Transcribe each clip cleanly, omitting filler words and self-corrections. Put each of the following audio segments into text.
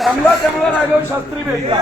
चांगला चांगला राघव शास्त्री भेटला.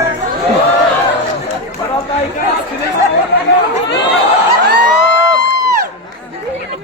मला काय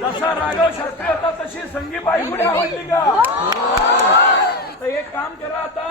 जसा राघव शास्त्री होता तशी संगीबाई पुढे आवडली का? तर एक काम करा, आता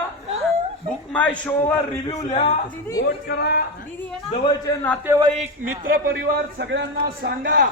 बुक माय शो वर रिव्ह्यू लिहा, वोट करा, जवळचे नातेवाईक मित्र परिवार सगळ्यांना सांगा.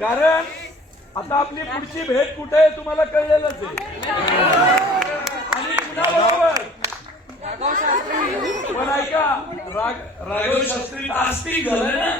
कारण आता आपली पुढची भेट कुठे आहे तुम्हाला कळलेलंच आहे. आणि कुणाबरोबर? पण ऐका, राघव शास्त्री आस्तिक झालं ना,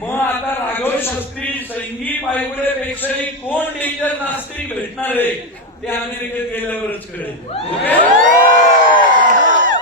मग आता राघव शास्त्री संगी पायगुडे पेक्षाही कोण डेंजर नास्तिक भेटणार आहे ते अमेरिकेत गेल्यावरच कळेल.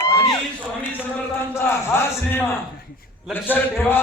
आणि स्वामी समर्थांचा हा सिनेमा लक्षात ठेवा,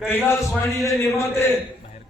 कैलास वाणी जे निर्माते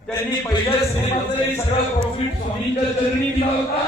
त्यांनी पहिल्या सिनेमाचा सगळा प्रॉफिट स्वामींच्या चरणी दिला होता.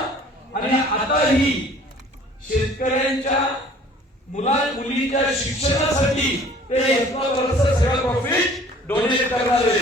आणि आताही शेतकऱ्यांच्या मुलींच्या शिक्षणासाठी ते सगळं प्रॉफिट डोनेट करणार आहे.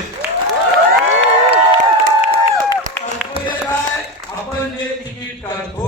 काय आपण जे तिकीट काढतो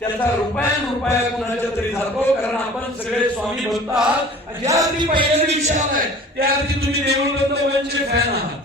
त्याचा रुपया कुणाच्या तरी जातो, कारण आपण सगळे स्वामी भक्त आहात. ज्या आधी पहिल्या दिवशी आलाय त्या आधी तुम्ही देऊळबंद फॅन आहात.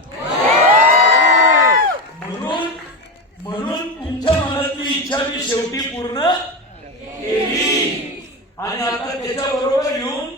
म्हणून तुमच्या मनातली इच्छा मी शेवटी पूर्ण केली. आणि आता त्याच्या बरोबर घेऊन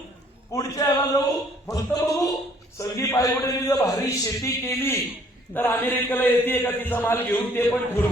पुढच्या याला जाऊ. फक्त बघू, संगी पायगुडेंनी जर भारी शेती केली तर अमेरिकेला येते का तिचा माल घेऊन, ते पण ठरवू.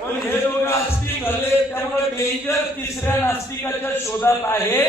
पण हे दोघं नास्तिक झाले, त्यामुळे डेंजर तिसऱ्या नास्तिकाच्या शोधात आहे.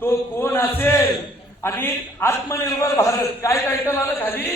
तो कोण असेल? आणि आत्मनिर्भर भारत काय टायटल आलं खाली?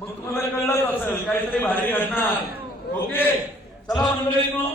मग तुम्हाला कळलंच असेल काहीतरी भारी घडणार. ओके, चला मंडळींनो,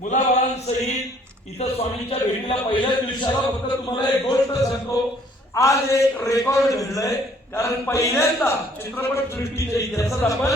मुलाबाळांसहित इथं स्वामींच्या भेटीला पहिल्याच दिवसाला फक्त तुम्हाला एक गोष्ट सांगतो. आज एक रेकॉर्ड घडलंय, कारण पहिल्यांदा चित्रपट सृष्टीच्या इतिहासात आपण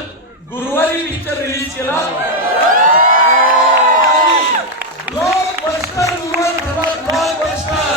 गुरुवारी पिक्चर रिलीज केला. ब्लॉकबस्टर गुरुवार ठरला, ब्लॉकबस्टर.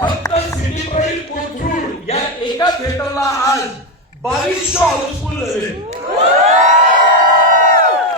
फक्त सिटी पॉइंट कोथरूड या एका थिएटरला आज 2200 हाऊसफुल झाले.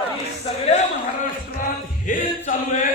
आणि सगळ्या महाराष्ट्रात हे चालू आहे.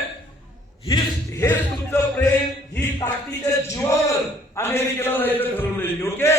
हे तुमचं प्रेम, ही ताकदीच्या जीवावर अमेरिकेला जायचं ठरवलेली. ओके,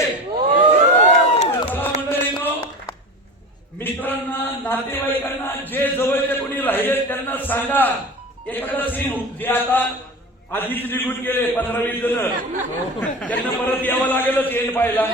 चला मंडळींनो, मित्रांना, नातेवाईकांना, जे जवळचे कोणी राहिले त्यांना सांगा एखादा सीन जे आता आधीच निघून गेले 15-20 जण, त्यांना परत यावं लागेलच येईल पाहिला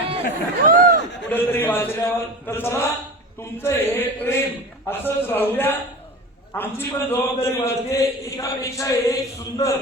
कुठेतरी वाचल्यावर. तर चला, तुमचं हे प्रेम असंच राहू द्या. आमची पण जबाबदारी वाढते, एकापेक्षा एक सुंदर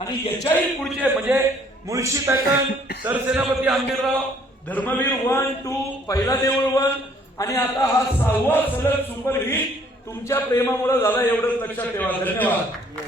आणि याच्याही पुढचे म्हणजे मुळशी पॅटर्न, सरसेनापती आंबेडराव, धर्मवीर 1, 2, पहिला देऊळ 1 आणि आता हा 6वा सलग सुपरहिट तुमच्या प्रेमामुळे झाला. एवढंच लक्षात ठेवा. धन्यवाद.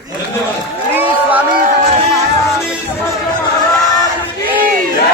धन्यवाद. श्री स्वामी समर्थ महाराज की जय.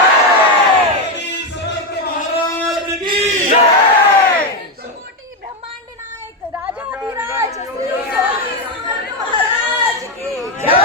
श्री समर्थ महाराज की जय. कोटी ब्रह्मांड नायक राजाधिराज श्री स्वामी समर्थ महाराज की जय.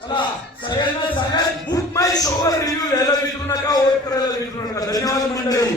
चला, सगळ्यांना सांगा, बुक माय शो वर रिव्ह्यू घ्यायला विसरू नका, वोट करायला विसरू नका. धन्यवाद मंडळी.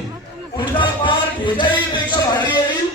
पुढचा पार्ट ह्याच्याहीपेक्षा भारी येईल.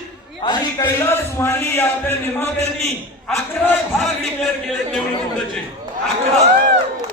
आणि कैलास वाणी आपल्या निर्मात्यांनी 11 भाग डिक्लेअर केले निवडणुकीचे. 11.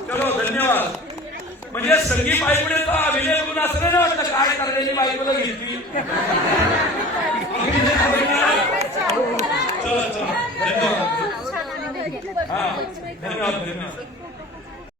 चलो, धन्यवाद. म्हणजे संगी बायकोचा अभिनय गुण असं नाही वाटतं, काय करण्याची बायकोला घेतली. चला, धन्यवाद. हा, धन्यवाद.